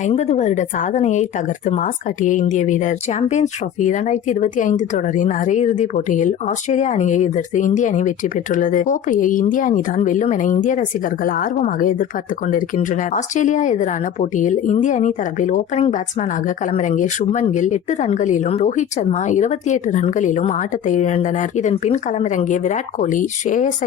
50 வருட சாதனையை தகர்த்து மாஸ் காட்டிய இந்திய வீரர். சாம்பியன்ஸ் டிராபி 2025 தொடரின் அரையிறுதிப் போட்டியில் ஆஸ்திரேலியா அணியை எதிர்த்து இந்திய அணி வெற்றி பெற்றுள்ளது. கோப்பையை இந்திய அணிதான் வெல்லும் என இந்திய ரசிகர்கள் ஆர்வமாக எதிர்பார்த்துக் கொண்டிருக்கின்றனர். ஆஸ்திரேலியா எதிரான போட்டியில் இந்திய அணி தரப்பில் ஓபனிங் பேட்ஸ்மேனாக களமிறங்கிய சுப்மன் கில் 8 ரன்களிலும், ரோஹித் சர்மா 28 ரன்களிலும் ஆட்டத்தை இழந்தனர். இதன் பின் களமிறங்கிய விராட் கோலி, ஷ்ரேயஸ்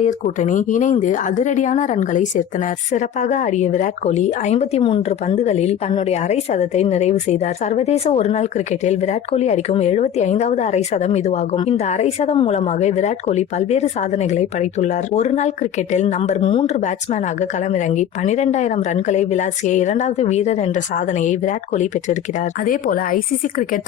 ஐயர் கூட்டணி இணைந்து அதிரடியான ரன்களை சேர்த்தனர். சிறப்பாக ஆடிய விராட் கோலி 53 பந்துகளில் தன்னுடைய அரை சதத்தை நிறைவு செய்தார். சர்வதேச ஒருநாள் கிரிக்கெட்டில் விராட் கோலி அடிக்கும் 75வது அரை சதம் இதுவாகும். இந்த அரை சதம் மூலமாக விராட் கோலி பல்வேறு சாதனைகளை படைத்துள்ளார். ஒருநாள் கிரிக்கெட்டில் நம்பர் 3 பேட்ஸ்மேனாக களமிறங்கி 12,000 ரன்களை விளாசிய 2வது வீரர் என்ற சாதனையை விராட் கோலி பெற்றிருக்கிறார். அதேபோல ஐசிசி கிரிக்கெட்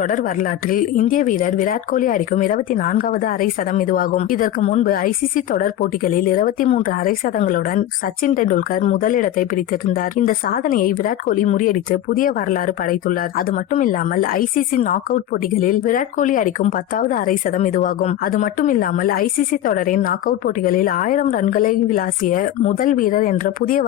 தொடர் வரலாற்றில் இந்திய வீரர் விராட் கோலி அடிக்கும் 24வது அரை சதம் இதுவாகும். இதற்கு முன்பு ஐசிசி தொடர் போட்டிகளில் 23 அரை சதங்களுடன் சச்சின் டெண்டுல்கர் முதலிடத்தை பிடித்திருந்தார். இந்த சாதனையை விராட் கோலி முறியடித்து புதிய வரலாறு படைத்துள்ளார். அது மட்டுமில்லாமல் ஐசிசி நாக் அவுட் போட்டிகளில் விராட் கோலி அடிக்கும் 10வது அரை சதம் இதுவாகும். அது மட்டுமில்லாமல் ஐசிசி தொடரின் நாக் அவுட் போட்டிகளில் 1000 ரன்களை விளாசிய முதல் வீரர் என்ற புதிய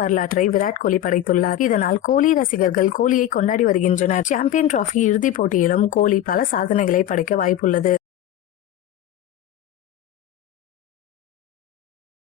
வரலாற்றை விராட் கோலி படைத்துள்ளார். இதனால் கோலி ரசிகர்கள் கோலியை கொண்டாடி வருகின்றனர். சாம்பியன் டிராபி இறுதிப் போட்டியிலும் கோலி பல சாதனைகளை படைக்க வாய்ப்புள்ளது.